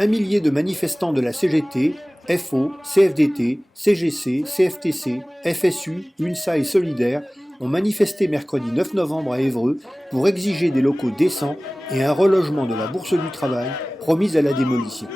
Un millier de manifestants de la CGT, FO, CFDT, CGC, CFTC, FSU, UNSA et Solidaires ont manifesté mercredi 9 novembre à Évreux pour exiger des locaux décents et un relogement de la Bourse du Travail promise à la démolition.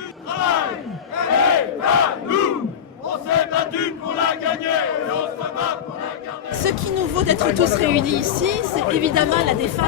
Ce qui nous vaut d'être tous réunis ici, c'est évidemment la défense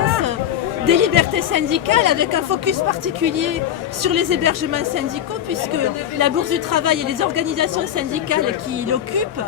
des libertés syndicales avec un focus particulier sur les hébergements syndicaux puisque la Bourse du Travail et les organisations syndicales qui l'occupent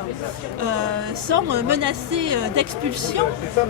sont menacées d'expulsion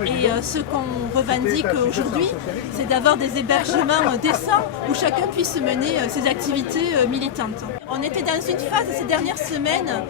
et ce qu'on revendique aujourd'hui, c'est d'avoir des hébergements décents où chacun puisse mener ses activités militantes. On était dans une phase ces dernières semaines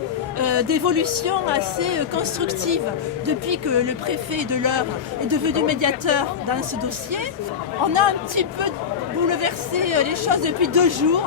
d'évolution assez constructive depuis que le préfet de l'Eure est devenu médiateur dans ce dossier. On a un petit peu bouleversé les choses depuis 2 jours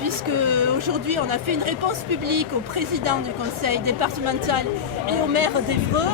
puisque aujourd'hui on a fait une réponse publique au président du conseil départemental et au maire d'Évreux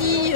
qui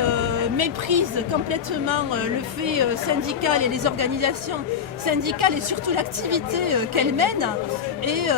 méprisent complètement le fait syndical et les organisations syndicales et surtout l'activité qu'elles mènent et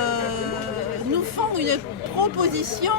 nous font une proposition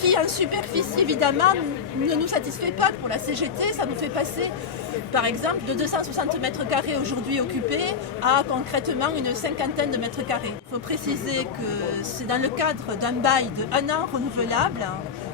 qui en superficie évidemment ne nous satisfait pas. Pour la CGT, ça nous fait passer par exemple de 260 mètres carrés aujourd'hui occupés à concrètement une cinquantaine de mètres carrés. Il faut préciser que c'est dans le cadre d'un bail de 1 an renouvelable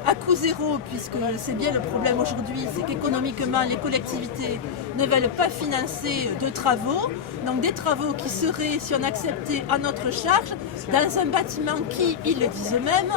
à coût zéro puisque c'est bien le problème aujourd'hui, c'est qu'économiquement les collectivités ne veulent pas financer de travaux, donc des travaux qui seraient, si on acceptait, à notre charge dans un bâtiment qui, ils le disent eux-mêmes,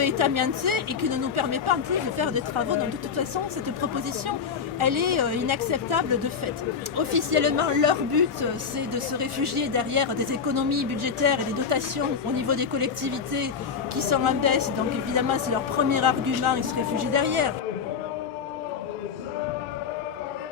est amianté et qui ne nous permet pas en plus de faire des travaux. Donc de toute façon, cette proposition, elle est inacceptable de fait. Officiellement, leur but, c'est de se réfugier derrière des économies budgétaires et des dotations au niveau des collectivités qui sont en baisse. Donc évidemment, c'est leur premier argument, ils se réfugient derrière.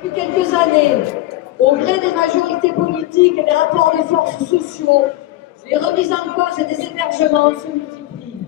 Depuis quelques années, au gré des majorités politiques et des rapports de force sociaux, les remises en cause des hébergements se multiplient.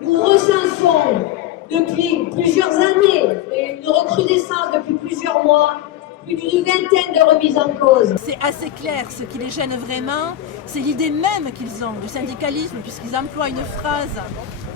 Nous recensons depuis plusieurs années et une recrudescence depuis plusieurs mois, plus d'une vingtaine de remises en cause. C'est assez clair, ce qui les gêne vraiment, c'est l'idée même qu'ils ont du syndicalisme, puisqu'ils emploient une phrase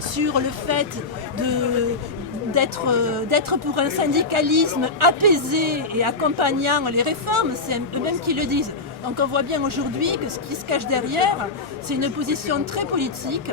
sur le fait d'être pour un syndicalisme apaisé et accompagnant les réformes, c'est eux-mêmes qui le disent. Donc on voit bien aujourd'hui que ce qui se cache derrière, c'est une position très politique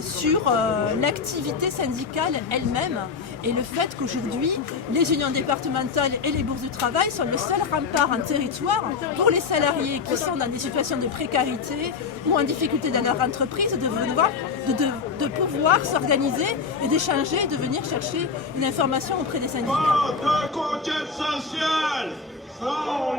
sur l'activité syndicale elle-même et le fait qu'aujourd'hui, les unions départementales et les bourses du travail sont le seul rempart en territoire pour les salariés qui sont dans des situations de précarité ou en difficulté dans leur entreprise de pouvoir s'organiser et d'échanger et de venir chercher une information auprès des syndicats. Pas de conquête sociale sans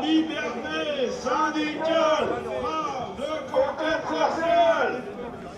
liberté syndicale, pas de conquête sociale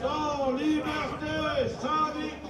sans liberté syndicale.